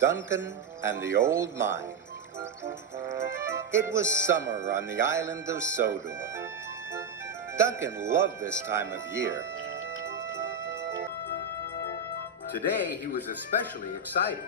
Duncan and the Old Mine. It was summer on the island of Sodor. Duncan loved this time of year. Today he was especially excited.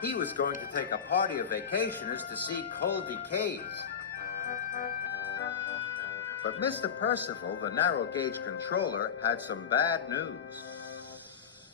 He was going to take a party of vacationers to see Colby Caves. But Mr. Percival, the narrow-gauge controller, had some bad news.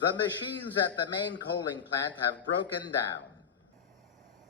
The machines at the main coaling plant have broken down.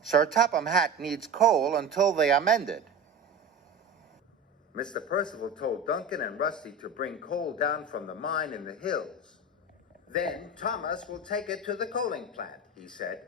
Sir Topham Hatt needs coal until they are mended. Mr. Percival told Duncan and Rusty to bring coal down from the mine in the hills. Then Thomas will take it to the coaling plant, he said.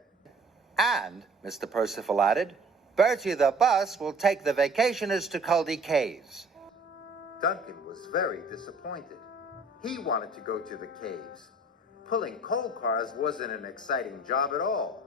And, Mr. Percival added, Bertie the bus will take the vacationers to Culdy Caves. Duncan was very disappointed. He wanted to go to the caves. Pulling coal cars wasn't an exciting job at all.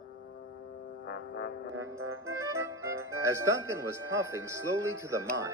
As Duncan was puffing slowly to the mine,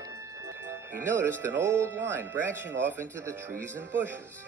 he noticed an old line branching off into the trees and bushes.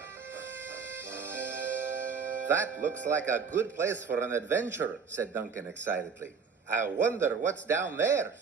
That looks like a good place for an adventure, said Duncan excitedly. I wonder what's down there.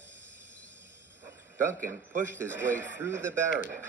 Duncan pushed his way through the barrier.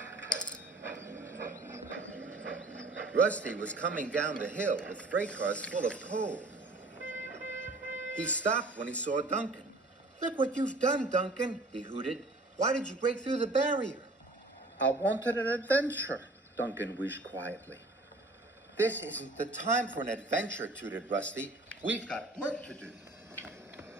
Rusty was coming down the hill with freight cars full of coal. He stopped when he saw Duncan. Look what you've done, Duncan, he hooted. Why did you break through the barrier? I wanted an adventure, Duncan wished quietly. This isn't the time for an adventure, tooted Rusty. We've got work to do.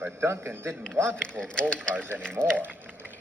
But Duncan didn't want to pull coal cars anymore.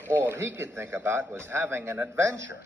All he could think about was having an adventure.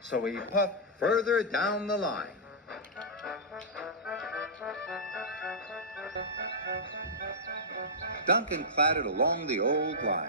So he puffed further down the line. Duncan clattered along the old line.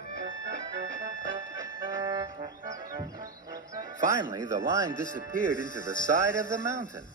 Finally, the line disappeared into the side of the mountain.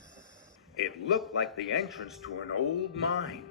It looked like the entrance to an old mine.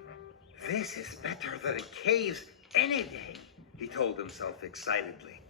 This is better than caves any day, he told himself excitedly.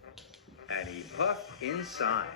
And he puffed inside.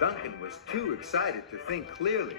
Duncan was too excited to think clearly.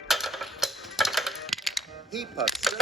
He puffed so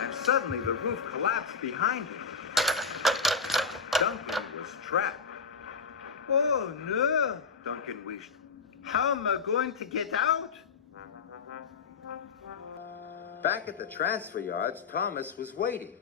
and suddenly the roof collapsed behind him. Duncan was trapped. Oh no, Duncan wished. How am I going to get out? Back at the transfer yards, Thomas was waiting.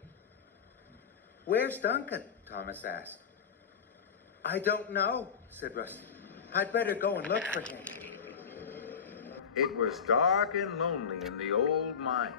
Where's Duncan? Thomas asked. I don't know, said Rusty. I'd better go and look for him. It was dark and lonely in the old mine.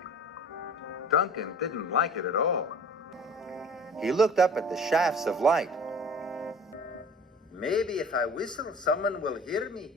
Duncan didn't like it at all. He looked up at the shafts of light. Maybe if I whistle, someone will hear me.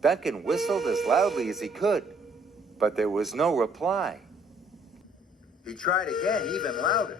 Duncan whistled as loudly as he could, but there was no reply. He tried again, even louder.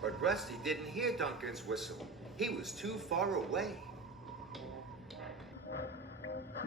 But Rusty didn't hear Duncan's whistle. He was too far away.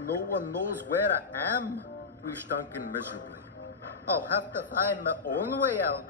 No one knows where I am, wished Duncan miserably. I'll have to find my own way out.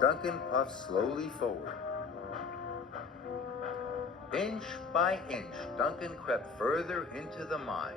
Duncan puffed slowly forward. Inch by inch, Duncan crept further into the mine.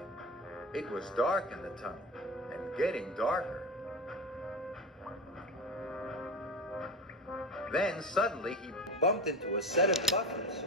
It was dark in the tunnel, and getting darker. Then suddenly he bumped into a set of buffers.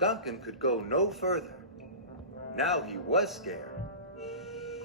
Duncan could go no further. Now he was scared.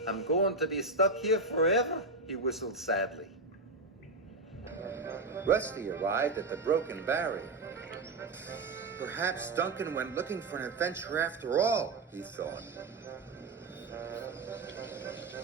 I'm going to be stuck here forever, he whistled sadly. Rusty arrived at the broken barrier. Perhaps Duncan went looking for an adventure after all, he thought.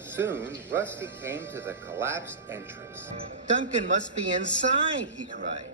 Soon, Rusty came to the collapsed entrance. Duncan must be inside, he cried.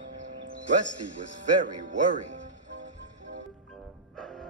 Rusty was very worried.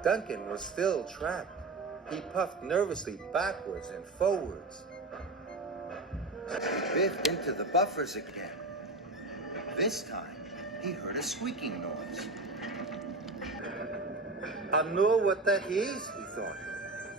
Duncan was still trapped. He puffed nervously backwards and forwards. He biffed into the buffers again. This time, he heard a squeaking noise. I know what that is, he thought.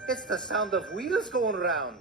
It's the sound of wheels going round.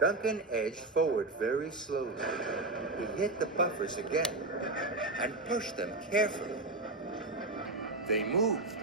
Duncan edged forward very slowly. He hit the buffers again and pushed them carefully. They moved,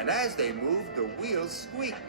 and as they moved, the wheels squeaked.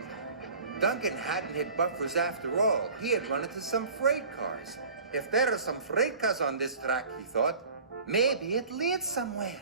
Duncan hadn't hit buffers after all. He had run into some freight cars. If there are some freight cars on this track, he thought, maybe it leads somewhere.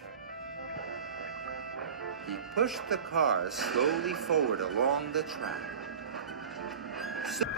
He pushed the cars slowly forward along the track.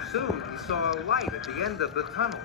Soon he saw a light at the end of the tunnel.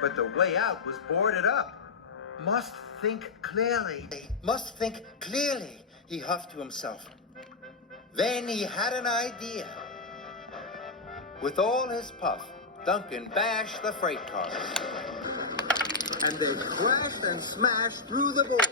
But the way out was boarded up. Must think clearly. Must think clearly, he huffed to himself. Then he had an idea. With all his puff, Duncan bashed the freight cars. And they crashed and smashed through the boards.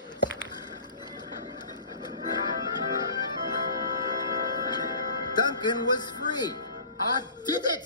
Duncan was free. I did it,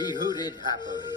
he hooted happily.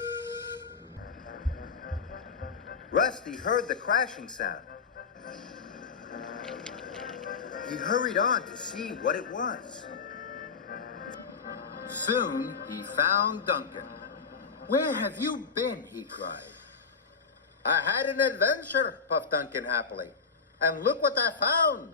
Rusty heard the crashing sound. He hurried on to see what it was. Soon he found Duncan. Where have you been? He cried. I had an adventure, puffed Duncan happily. And look what I found.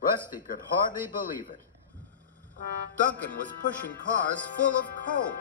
Rusty could hardly believe it. Duncan was pushing cars full of coal.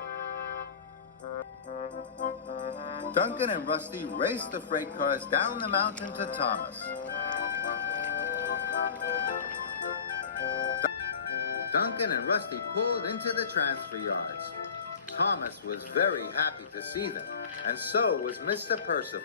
Duncan and Rusty raced the freight cars down the mountain to Thomas. Duncan and Rusty pulled into the transfer yards. Thomas was very happy to see them, and so was Mr. Percival.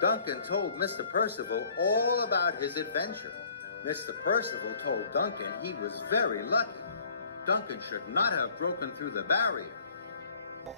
Duncan told Mr. Percival all about his adventure. Mr. Percival told Duncan he was very lucky. Duncan should not have broken through the barrier.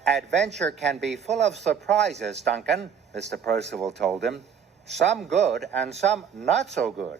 Adventure can be full of surprises, Duncan, Mr. Percival told him. Some good and some not so good.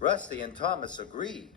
Rusty and Thomas agreed.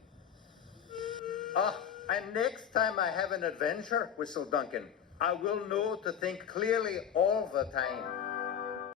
And next time I have an adventure, whistled Duncan, I will know to think clearly all the time.